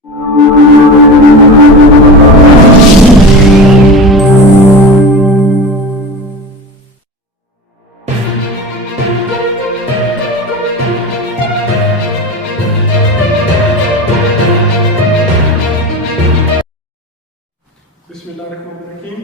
बिस्मिल्लाहिर्रहमानिर्रहीम।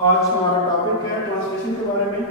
आज हमारा टॉपिक है ट्रांसलेशन के बारे में।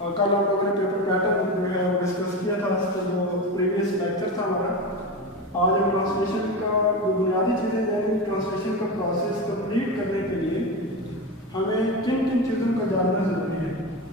कल आप लोगों ने पेपर पैटर्न जो है वो डिस्कस किया था, इसका जो प्रीवियस लेक्चर था हमारा। आज हम ट्रांसलेशन का जो बुनियादी चीज़ें यानी ट्रांसलेशन का प्रोसेस कंप्लीट करने के लिए हमें किन किन चीज़ों का जानना ज़रूरी है।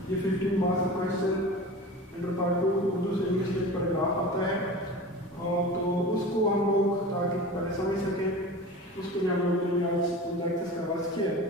ये 15 मार्क्स का क्वेश्चन इंटर पार्ट 2 उर्दू से इंग्लिश में पैराग्राफ आता है, और तो उसको हम लोग ताकि पहले समझ सकें उसके लिए हम लोगों ने आज लेक्चर्स का आगाज़ किया है।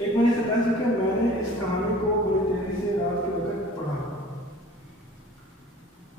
एक मैंने सेंटेंस लिखा, मैंने इस कहानी को बड़ी तेजी से रात के वक्त पढ़ा।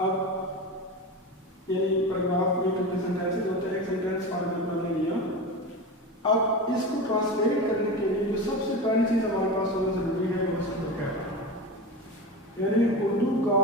अब यानी पैराग्राफ में कितने सेंटेंसेस होते हैं, एक सेंटेंस फॉर एग्जांपल मैंने लिया। अब इसको ट्रांसलेट करने के लिए जो सबसे पहली चीज़ हमारे पास होना ज़रूरी है वो है यानी उर्दू का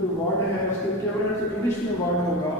जो वर्ड है उसके इक्विवेलेंट जो इंग्लिश में वर्ड होगा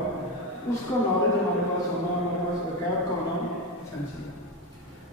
उसका नॉलेज हमारे पास होना, हमारे पास वोकैब का होना एसेंशियल है।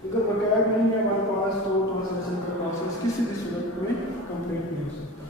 अगर वोकैब नहीं है हमारे पास तो ट्रांसलेशन का प्रोसेस किसी भी सूरत में कंप्लीट नहीं हो सकता।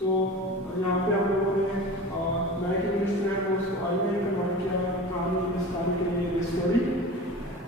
तो यहाँ पे हम लोगों ने लाइक इंग्लिश में है उसको आई में कन्वर्ट किया, कहानी इस कहानी के लिए स्टोरी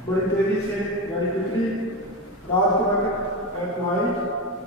बड़ी तेज़ी से वेरी क्विकली रात को एट नाइट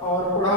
और पढ़ा,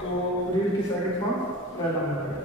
तो रीड की सेकंड फॉर्म रहना होता है।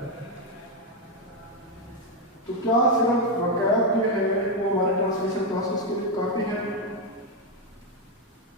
तो क्या सिर्फ वोकैब जो है वो हमारे ट्रांसलेशन प्रोसेस के लिए काफ़ी है?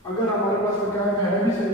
अगर हमारे पास वोकैब है भी सही,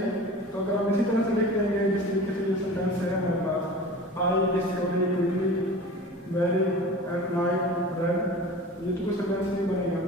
तो अगर हम इसी तरह से लिख देंगे जिस तरीके से ये सेंटेंस है हमारे पास, I discovery quickly very at night read, ये तो कोई सेंटेंस नहीं बनेगा।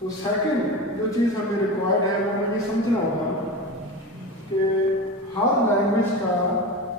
तो सेकंड जो चीज़ हमें रिक्वायर्ड है वो हमें ये समझना होगा कि हर लैंग्वेज का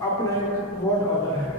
अपना एक वर्ड ऑर्डर है।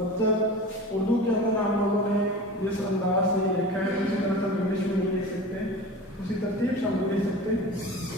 मतलब उर्दू के अंदर हम लोगों ने जिस अंदाज से लिखा है उसी तरह से इंग्लिश में नहीं लिख सकते, उसी तरतीब से हम नहीं लिख सकते,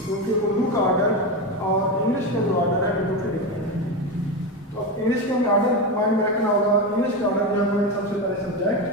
क्योंकि उर्दू का ऑर्डर और इंग्लिश का जो ऑर्डर है वो डिफरेंट है। तो इंग्लिश का ऑर्डर माइंड में रखना होगा। इंग्लिश का ऑर्डर जो है सबसे पहले सब्जेक्ट,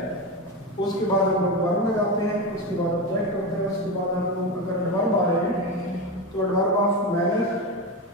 उसके बाद हम लोग वर्ब लगाते हैं, उसके बाद ऑब्जेक्ट होते हैं, उसके बाद हम लोग अगर एडवर्ब आ रहे हैं तो एडवर्ब ऑफ मैनर,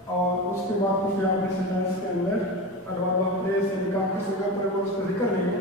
और उसके बाद फिर आपके सेंटेंस के अंदर एडवर्ब ऑफ प्लेस यानी काम किस जगह पर वो उसका जिक्र नहीं है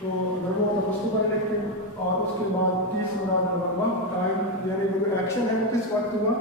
तो अगर वो तो उसको पर लिखते हैं, और उसके बाद तीसरा एडवर्ब ऑफ टाइम यानी जो एक्शन है वो किस वक्त हुआ।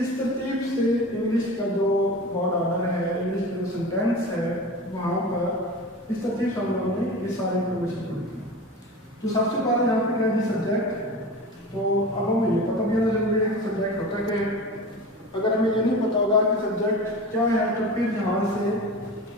इस तरतीब से इंग्लिश का जो वर्ड ऑर्डर है, इंग्लिश का जो सेंटेंस है वहाँ पर इस तरतीब से हम लोगों ने ये सारी इन्फॉर्मेशन पढ़ी थी। तो सबसे पहले यहाँ पे क्या है सब्जेक्ट, तो अब हमें ये पता भी होना जरूरी है कि सब्जेक्ट होता क्या है। अगर हमें ये नहीं पता होगा कि सब्जेक्ट क्या है तो फिर यहाँ से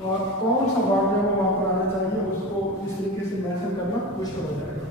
और कौन सा वर्ड जो है वहाँ पर आना चाहिए उसको इस तरीके से मेंशन करना मुश्किल हो जाएगा।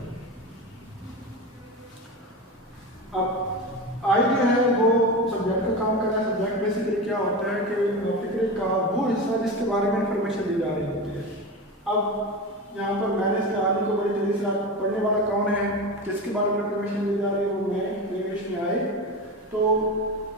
अब आई जो है वो सब्जेक्ट का काम कर रहा है। सब्जेक्ट बेसिकली क्या होता है कि फिक्रे का वो हिस्सा जिसके बारे में इंफॉर्मेशन दी जा रही होती है। अब यहाँ पर मैंने इसके आदमी को बड़ी तेजी से पढ़ने वाला कौन है, किसके बारे में इंफॉर्मेशन दी जा रही है, वो मैं इंग्लिश में आए। तो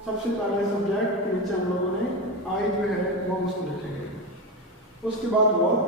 सबसे पहले सब्जेक्ट के नीचे हम लोगों ने आई जो है वो उसको लिखेंगे। उसके बाद वर्ब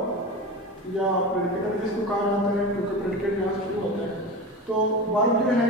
या प्रेडिकेट जिसको कहा जाता है, क्योंकि प्रेडिकेट यहाँ से शुरू होता है। तो वर्ब जो है,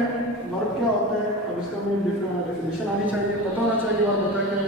वर्ब क्या होता है, अब इसका में डेफिनेशन आनी चाहिए, पता होना चाहिए वर्ब होता क्या है।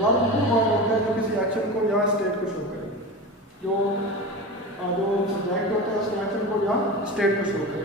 वर्ब वो वर्ड होता है जो किसी एक्शन को या स्टेट को शो करे, जो सब्जेक्ट होता है उसके एक्शन को या स्टेट को शो करे।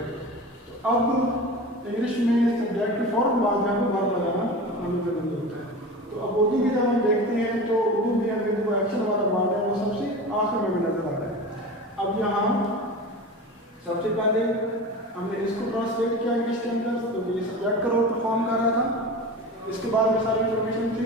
तो अब इंग्लिश में सब्जेक्ट के फौरन बाद में वर्ब लगाना हमें जरूरी होता है। तो अब उर्दू की जब हम देखते हैं तो उर्दू में हमें जो एक्शन वाला वर्ड है वो सबसे आखिर में भी नजर आ रहा है। अब यहाँ सबसे पहले हमने इसको ट्रांसलेट किया इंग्लिश के अंदर, तो ये सब्जेक्ट का रोल परफॉर्म कर रहा था, इसके बारे में सारी इंफॉर्मेशन थी।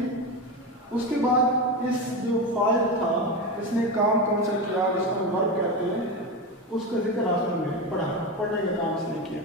उसके बाद इस जो फाइल था इसने काम कौन सा किया जिसको हम वर्ब कहते हैं, उसका जिक्र आखिर में पढ़ा, पढ़ने का काम इसने किया।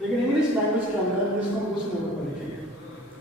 लेकिन इंग्लिश लैंग्वेज के अंदर जिसको हम दूसरे नंबर पर लिखेंगे,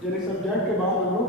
यानी सब्जेक्ट के बाद हम लोग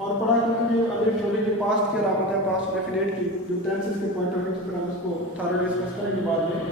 और पढ़ा, क्योंकि ये अलिफ जोली की पास्ट की अलामत है, पास्ट डेफिनेट की जो टेंसेस के पॉइंट ऑफ व्यू से हम उसको थोड़ा डिस्कस करेंगे बाद में।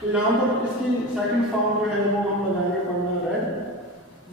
तो यहाँ पर इसकी सेकंड फॉर्म जो है वो हम लगाएंगे पढ़ना रेड।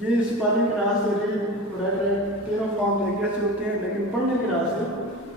ये स्पेलिंग के लिहाज से रेड तीनों फॉर्म एक जैसे होते हैं, लेकिन पढ़ने के लिहाज से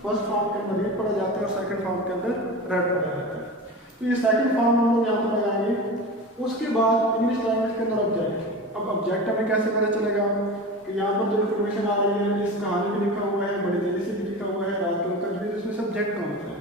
फर्स्ट फॉर्म के अंदर रीड पढ़ा जाता है और सेकंड फॉर्म के अंदर रेड पढ़ा जाता है। तो ये सेकंड फॉर्म हम लोग यहाँ पर लगाएंगे। उसके बाद इंग्लिश लैंग्वेज के अंदर ऑब्जेक्ट। अब ऑब्जेक्ट हमें कैसे पता चलेगा कि यहाँ पर जो इन्फॉर्मेशन आ रही है, इस कहानी में लिखा हुआ है, बड़ी तेजी से भी लिखा हुआ है, रात को भी, इसमें सब्जेक्ट कौन सा है।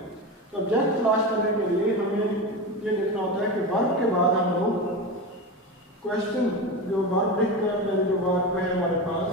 तो ऑब्जेक्ट तलाश करने के लिए हमें ये लिखना होता है कि वर्ब के बाद हम लोग क्वेश्चन जो वर्ब लिख कर जो वर्ब है हमारे पास,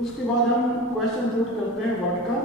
उसके बाद हम क्वेश्चन पुट करते हैं व्हाट का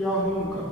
या whom का।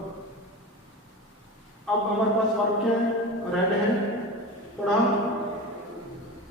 अब हमारे पास वर्ब क्या है, रेड है, पढ़ा,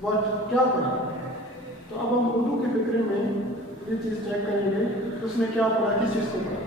व्हाट क्या पढ़ा। तो अब हम उर्दू के फिक्रे में ये चीज़ चेक करेंगे उसने क्या पढ़ा, किस चीज़ को पढ़ा।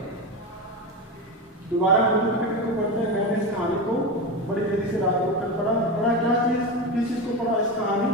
दोबारा उर्दू के फिक्रे को पढ़ते हैं। मैंने इस कहानी को बड़ी तेजी से रात को पढ़ा। पढ़ा क्या चीज़, किस चीज़ को पढ़ा, इस कहानी।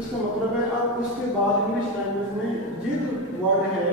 इसका मतलब है अब उसके बाद इंग्लिश लैंग्वेज में ये जो वर्ड है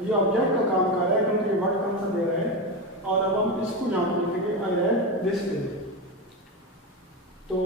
ये ऑब्जेक्ट का काम कर रहा है, क्योंकि ये वर्ड कौन सा दे रहा है। और अब हम इसको यहाँ पर लिखेंगे आई रेड दिस डे। तो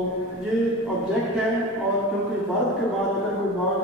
ये ऑब्जेक्ट है, और क्योंकि वर्ब के बाद अगर कोई वर्ड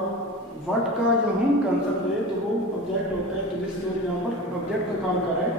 व्हाट का या whom का आंसर दे तो वो ऑब्जेक्ट होता है। तो दिस स्टोरी यहाँ पर ऑब्जेक्ट का काम कर रहा है,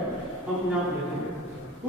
हम यहाँ पर लिखेंगे।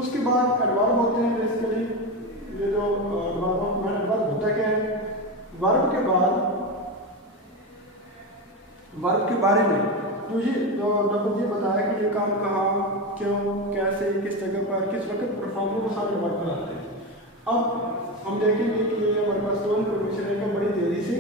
उसके बाद एडवर्ब होते हैं बेसिकली। ये जो एडवर्ब होता क्या है, वर्ब के बाद वर्ब के बारे में तो ये लफ्ज़ ये बताया कि ये काम कहाँ, क्यों, कैसे, किस जगह पर, किस वक्त परफॉर्म हो, वो सारे वर्ब पर आते हैं। अब हम देखेंगे कि ये हमारे पास दो इन्फॉर्मेशन है कि बड़ी तेजी से,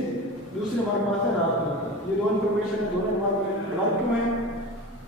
दूसरे हमारे पास है रात को। ये दो इन्फॉर्मेशन है, दोनों वर्ब क्यों है।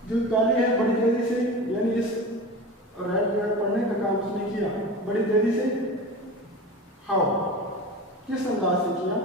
जो पहले है बड़ी तेजी से, यानी इस रेड वर्ड पढ़ने का काम उसने किया बड़ी तेजी से। हाउ, किस अंदाज से किया,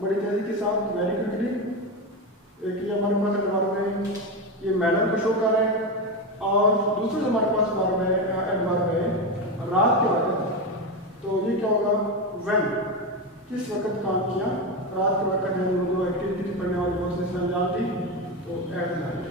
बड़ी तेजी के साथ, वेरी क्विकली। एक ये हमारे पास एडवर्ब है, ये मैनर को शो कर रहा है। और दूसरा हमारे पास वर्ब है, एडवर्ब है रात के वक्त। तो ये क्या होगा, व्हेन, किस वक्त काम किया, रात के वक्त है। जो एक्टिविटी पढ़ने वाली बहुत से अंजाम दी, तो एट नाइट।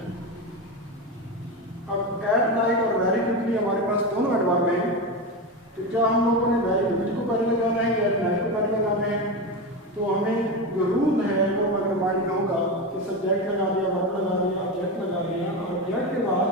अब एट नाइट और वेरी क्विकली हमारे पास दोनों एडवर्ब हैं। तो क्या हम लोगों ने वेरी क्विकली को पहले लगाना है या एट नाइट को पहले लगाना है। तो हमें जो रूल है वो अगर माइंड में होगा कि सब्जेक्ट लगा दिया, वर्ब लगा दिया, ऑब्जेक्ट लगा दिया, और ऑब्जेक्ट के बाद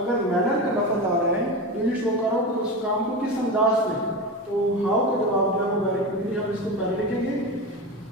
अगर मैनर का लफ्ज़ आ रहे हैं, ये शो करो कि उस काम को किस अंदाज में। तो हाउ का जवाब जो है वो वेरी क्विकली हम इसको पहले लिखेंगे,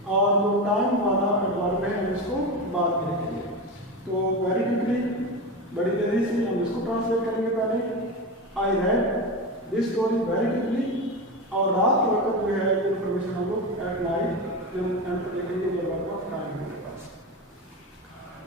और जो टाइम वाला एडवर्ब है हम इसको बाद में लिखेंगे। तो वेरी क्विकली, बड़ी तेजी से, हम इसको ट्रांसलेट करेंगे पहले, I read this story very quickly. और रात के वक्त जो है इन्फॉर्मेशन हम लोग एट नाइट एंटर लिखेंगे जब आपका टाइम है मेरे पास।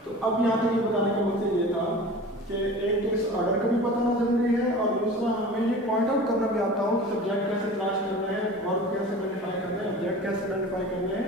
तो अब यहाँ तक ये बताने का मकसद ये था कि एक तो इस ऑर्डर का भी पता होना जरूरी है, और दूसरा हमें ये पॉइंट आउट करना भी आता हो कि सब्जेक्ट कैसे तलाश करना है, वर्ब कैसे आइडेंटिफाई करना है, ऑब्जेक्ट कैसे आइडेंटिफाई करना है,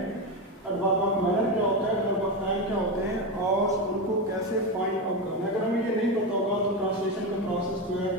एडवर्ब ऑफ मैनर क्या होता है, एडवर्ब ऑफ टाइम क्या होते हैं, और उनको कैसे फाइंड आउट करना है। अगर हमें ये नहीं पता होगा तो ट्रांसलेशन का प्रोसेस जो है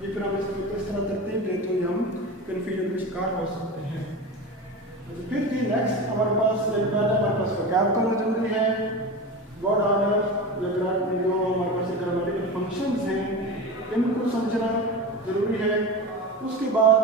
ये फिर हम इस तरह तरतीब देते हुए हम कन्फ्यूजन का शिकार हो सकते हैं। फिर थी नेक्स्ट हमारे पास वोकैब का होना जरूरी है, वर्ड ऑर्डर, जो हमारे पास ग्रामेटिकल फंक्शंस हैं इनको समझना जरूरी है। उसके बाद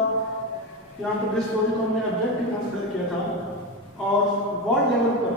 यहाँ पर दिस स्टोरी को हमने ऑब्जेक्ट कंसिडर किया था, और वर्ड लेवल पर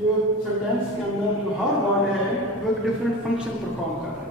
जो सेंटेंस के अंदर जो हर वर्ड है वो एक डिफरेंट फंक्शन परफॉर्म कर रहा है।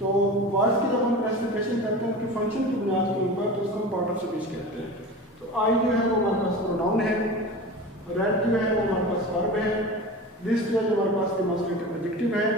तो वर्ड्स की जब हम क्लासिफिकेशन करते हैं उनके फंक्शन की बुनियाद के ऊपर, तो उसको हम पार्ट ऑफ स्पीच कहते हैं। तो आई जो है वो हमारे पास प्रोनाउन है, रेड जो है वो हमारे पास वर्ब है, दिस जो है हमारे पास डेमोंस्ट्रेटिव एडजेक्टिव है,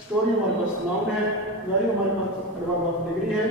स्टोरी हमारे पास नाउन है, वेरी हमारे पास एडवर्ब ऑफ डिग्री है,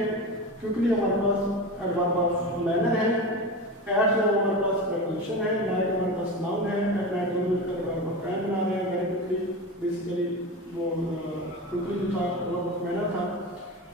क्विकली हमारे पास एडवर्ब ऑफ मैनर है, एट जो हमारे पास प्रीपोजिशन है, नाइट हमारे पास नाउन है, एट नाइट दोनों मिलकर एडवर्ब ऑफ टाइम बना रहे हैं, वेरी क्विकली बेसिकली वो क्विकली जो था एडवर्ब ऑफ मैनर था,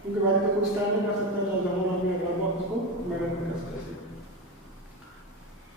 क्योंकि वेरी तो कुछ स्टैंड नहीं कर सकता जब हम अपने एडवर्ब ऑफ उसको मैनर में कर सकते।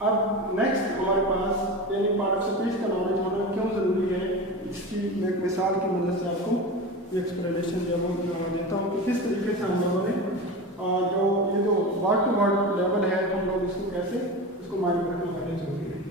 अब नेक्स्ट हमारे पास यानी पार्ट ऑफ स्पीच का नॉलेज होना क्यों ज़रूरी है, इसकी मैं एक मिसाल की मदद से आपको ये एक्सप्लेनेशन जो है देता हूँ कि किस तरीके से हम लोगों ने जो ये जो वर्ड टू वर्ड लेवल है हम लोग इसको कैसे इसको माइंड में रखना जरूरी है।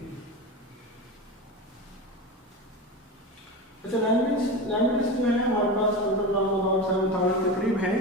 अच्छा, लैंग्वेज जो है हमारे पास अबाउट 7,000 के करीब हैं,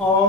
और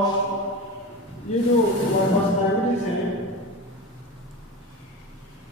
ये जो हमारे पास लैंग्वेज हैं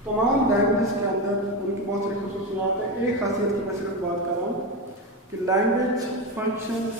तमाम लैंग्वेज के अंदर उनकी बहुत सारी खसूसियात हैं। एक खासियत की मैं सिर्फ बात कर रहा हूँ कि language functions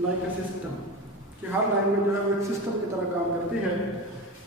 like a system, कि हर लैंग्वेज जो है वो एक सिस्टम की तरह काम करती है।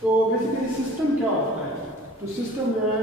तो बेसिकली सिस्टम क्या होता है? तो सिस्टम जो है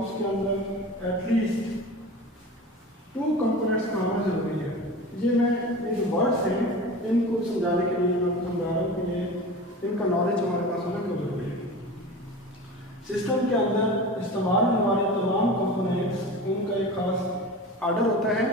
उसके अंदर एटलीस्ट 2 कंपोनेंट्स का होना जरूरी है। ये जो वर्ड्स हैं इनको समझाने के लिए मैं आपको समझा रहा हूँ कि ये इनका नॉलेज हमारे पास होना क्यों जरूरी है। सिस्टम के अंदर इस्तेमाल होने वाले तमाम कंपोनेंट्स उनका एक खास आर्डर होता है।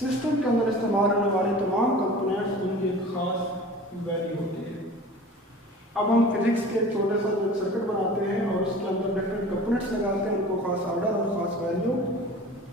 सिस्टम के अंदर इस्तेमाल होने वाले तमाम कंपोनेंट्स उनकी एक खास वैल्यू होती है। अब हम फिजिक्स के एक छोटे सा सर्किट बनाते हैं और उसके अंदर डिफरेंट कंपोनेंट्स लगाते हैं, उनको खास आर्डर और खास वैल्यू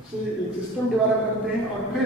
से एक सिस्टम डेवलप करते हैं और फिर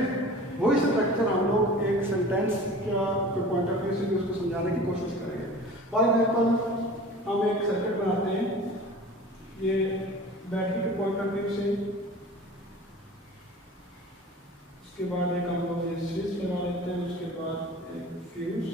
वही स्ट्रक्चर हम लोग एक सेंटेंस का पॉइंट ऑफ व्यू से भी उसको समझाने की कोशिश करेंगे। फॉर एग्जाम्पल हम एक सर्किट बनाते हैं, ये बैटरी के पॉइंट ऑफ व्यू से, उसके बाद एक हम लोग ये स्विच लगा लेते हैं, उसके बाद एक फ्यूज,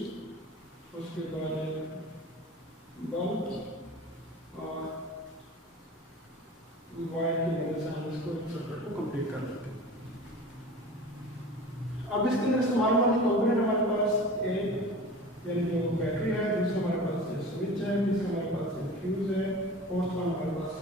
उसके बाद एक बल्ब और वायर की मदद से हम इसको सर्किट को कंप्लीट कर लेते हैं। अब इसके अंदर इस्तेमाल वाली कंपोनेंट हमारे पास एक यानी जो बैटरी है, दूसरा हमारे पास स्विच है, तीसरा हमारे पास फ्यूज है, फोर्थ वन हमारे पास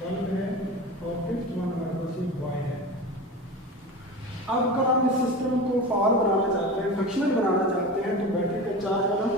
बल्ब है और फिफ्थ वन हमारे पास वायर है। अब अगर आप इस सिस्टम को फाल बनाना चाहते हैं, फंक्शनल बनाना चाहते हैं, तो बैटरी का चार्ज आना,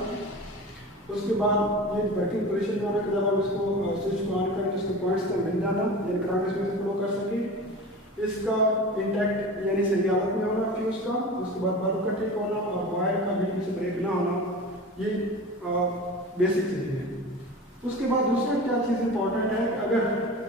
उसके बाद ये वर्किंग पोजीशन में आना कि जब आप इसको स्विच को ऑन करें तो इसको पॉइंट्स तक मिल जाना, यानी करंट इसमें से फ्लो कर सके, इसका इंटैक्ट यानी सही हालत में होना फ्यूज का, उसके बाद बल्ब का ठीक होना और वायर का भी किसी ब्रेक ना होना, ये बेसिक चीज़ें हैं। उसके बाद दूसरा क्या चीज़ इंपॉर्टेंट है, अगर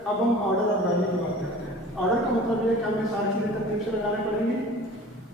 अब हम ऑर्डर और वैल्यू की बात करते हैं। ऑर्डर का मतलब ये है कि हमें सारी चीज़ें तरतीब से लगानी पड़ेंगी।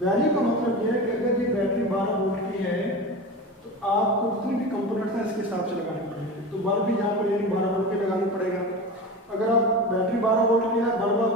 वैल्यू का मतलब ये है कि अगर ये बैटरी 12 वोल्ट की है तो आपको जितने भी कंपोनेंट्स हैं इसके हिसाब से लगाने पड़ेंगे। तो बल्ब भी यहाँ पर यानी 12 वोल्ट के लगाना पड़ेगा। अगर आप बैटरी 12 वोल्ट की है, बल्ब आप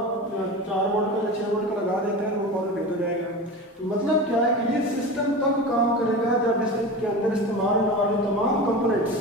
4 वोल्ट का या 6 वोल्ट का लगा देते हैं तो वो फौरन फेल हो जाएगा। तो मतलब क्या है कि ये सिस्टम तब काम करेगा जब इसके अंदर इस्तेमाल होने वाले तमाम कंपोनेंट्स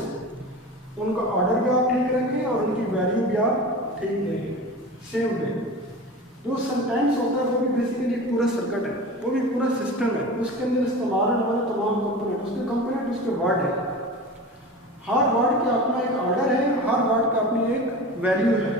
उनका ऑर्डर भी आप ठीक रखें और उनकी वैल्यू भी आप ठीक दें, सेम दें। जो सेंटेंस होता है वो भी बेसिकली एक पूरा सर्किट है, वो भी पूरा सिस्टम है, उसके अंदर इस्तेमाल होने वाले तमाम कंपोनेंट, उसके कंपोनेंट उसके वर्ड है। हर वर्ड का अपना एक ऑर्डर है, हर वर्ड का अपनी एक वैल्यू है।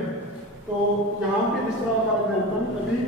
तो यहाँ पे जिस तरह फॉर एग्जाम्पल अभी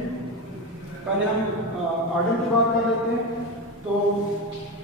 पहले हम ऑर्डर की बात कर लेते हैं। तो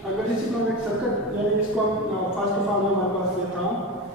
अगर इसी को एक सर्किट यानी इसको हम फर्स्ट ऑफ ऑल हमारे पास ये था,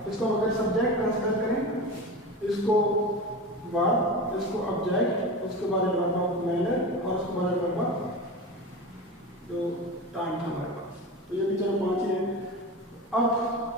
इसको हम अगर सब्जेक्ट कंसिडर करें, इसको वर्ब, इसको ऑब्जेक्ट, उसके बाद वर्ब ऑफ मैनर और उसके बाद वर्ब ऑफ जो टाइम था हमारे पास। तो ये भी चलो 5 ही हैं। अब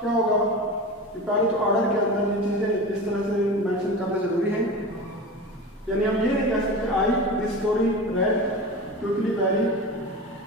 क्या होगा कि पहले तो ऑर्डर के अंदर ये चीज़ें इस तरह से मेंशन करना ज़रूरी है, यानी हम ये नहीं कह सकते I this story read quickly very,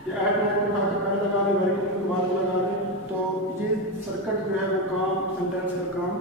या एट नाइट उठा के पहले लगा रहे वेरी के बाद लगा रहे, तो ये सर्किट जो है वो काम सेंटेंस का काम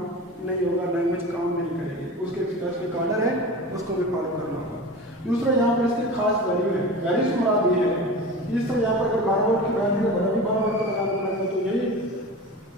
नहीं होगा, लैंग्वेज काम नहीं करेगी। उसके एक स्पेसिफिक ऑर्डर है, उसको भी फॉलो करना होगा। दूसरा यहाँ पर इसकी खास वैल्यू है, वैल्यू से मुराद ये है इस तरह यहाँ पर अगर 12 वोल्ट की वैल्यू है, बड़ा भी 12 वोल्ट का लगाना पड़ेगा। तो यही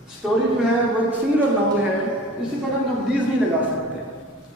स्टोरी जो है वो एक सिंगुलर नाउन है, इसी पर हम दिस नहीं लगा सकते।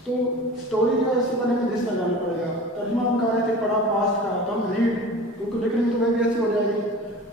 तो स्टोरी जो है इससे पहले हमें दिस लगाना पड़ेगा। तर्जुमा हम कह रहे थे पढ़ा पास्ट का, तो हम रीड, क्योंकि लिखने में तो वह भी ऐसी हो जाएगी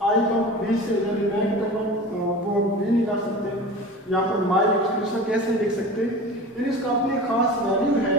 आई को बी से यानी मैं तक वो भी नहीं कर सकते, यहाँ पर माई एक्सक्लूसिव कैसे लिख सकते, यानी इसका अपनी खास वैल्यू है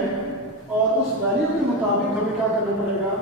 और उस वैल्यू के मुताबिक हमें क्या करना पड़ेगा,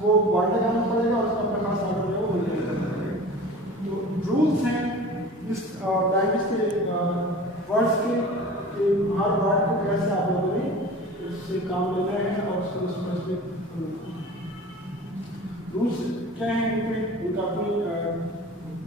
वो वर्ड लगाना पड़ेगा और उसका अपना खास ऑर्डर है वो मेंटेन करना पड़ेगा। तो रूल्स हैं इस लैंग्वेज के वर्ड्स के कि हर वर्ड को कैसे आप लोगों ने उससे काम लेना है और उसको स्पेसिफिक रूल्स क्या हैं इनका अपनी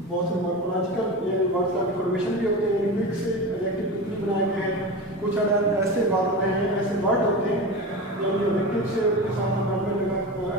बहुत से मॉर्फोलॉजिकल यानी वर्ड्स का इंफॉर्मेशन भी होते हैं, लिंग्विस्टिक से रिलेटेड बनाए गए हैं। कुछ अगर ऐसे वर्ड होते हैं, ऐसे वर्ड होते हैं यानी लिंग्विस्टिक से साथ में वर्ड जो है वो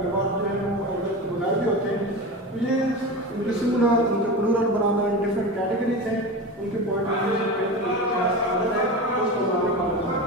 बगैर भी होते हैं। तो ये उनके सिंगुलर उनके प्लूरल बनाना डिफरेंट कैटेगरीज हैं, उनके पॉइंट ऑफ व्यू से उसको बनाने का होता है।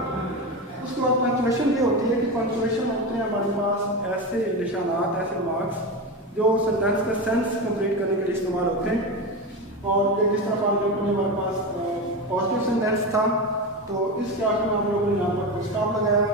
उसके बाद पंक्चुएशन ये होती है कि पंक्चुएशन होते हैं हमारे पास ऐसे निशानात, ऐसे मार्क्स जो सेंटेंस का सेंस कंप्लीट करने के लिए इस्तेमाल होते हैं। और ये किस तरह फॉर एग्जाम्पल हमारे पास पॉजिटिव सेंटेंस था तो इसके आखिर में हम लोगों ने यहाँ पर स्टॉप लगाया।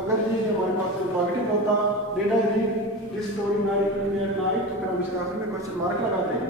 अगर ये हमारे पास इंट्रोगेटिव होता did I read this story Mary at night, तो फिर हम इसके आखिर में क्वेश्चन मार्क लगा देंगे।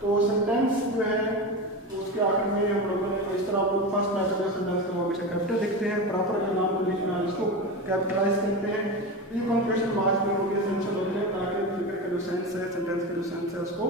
तो सेंटेंस जो है उसके आखिर में हम लोगों ने इस तरह आप लोग फर्स्ट पैराग्राफ सेंटेंस का हमेशा कैपिटल लिखते हैं, प्रॉपर अगर नाम के बीच में आप इसको कैपिटलाइज करते हैं। ये क्वेश्चन मार्क्स में होकर एसेंशियल होते हैं ताकि फिगर का जो सेंस है, सेंटेंस का जो सेंस है उसको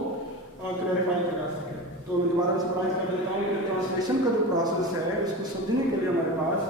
क्लैरिफाई किया जा सके। तो दोबारा समराइज कर देता हूँ कि ट्रांसलेशन का जो प्रोसेस है उसको समझने के लिए हमारे पास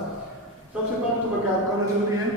सबसे पहले तो वोकैबुलरी जरूरी है।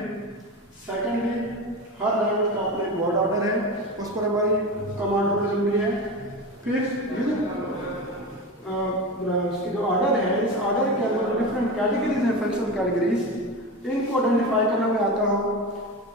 सेकेंडली हर लैंग्वेज का अपना एक वर्ड ऑर्डर है, उस पर हमारी कमांड ऑर्डर जरूरी है। फिर उसकी जो ऑर्डर है, इस ऑर्डर के अंदर डिफरेंट कैटेगरीज हैं, फंक्शनल कैटेगरीज, इनको आइडेंटिफाई करना में आता हो।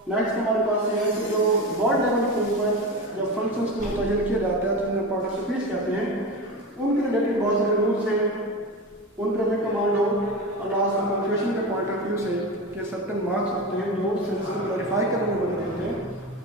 नेक्स्ट हमारे पास है कि जो वर्ड लेवल के ऊपर जब फंक्शंस को मुतय्यन किया जाता है तो जिन्हें पार्ट ऑफ स्पीच कहते हैं, उनके रिलेटेड बहुत सारे रूल्स हैं, उन पर हमें कमांड हो। और लास्ट में पंक्चुएशन के पॉइंट ऑफ व्यू से कि सर्टेन मार्क्स होते हैं जो सेंस को क्लैरिफाई करने में मदद करते हैं,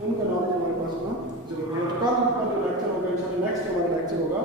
उनका नॉलेज हमारे पास होना जरूरी है। तो कल का जो लेक्चर होगा, इंशाल्लाह नेक्स्ट हमारा लेक्चर होगा,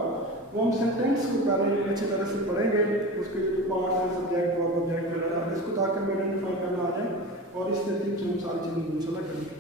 वो हम सेंटेंस को पहले अच्छी तरह से पढ़ेंगे, उसके जो पार्ट है, सब्जेक्ट और ऑब्जेक्ट वगैरह, इसको ताकि हमें आइडेंटिफाई करना आ जाए और इस तरतीब से हम सारी चीज़ें इंशाल्लाह करेंगे।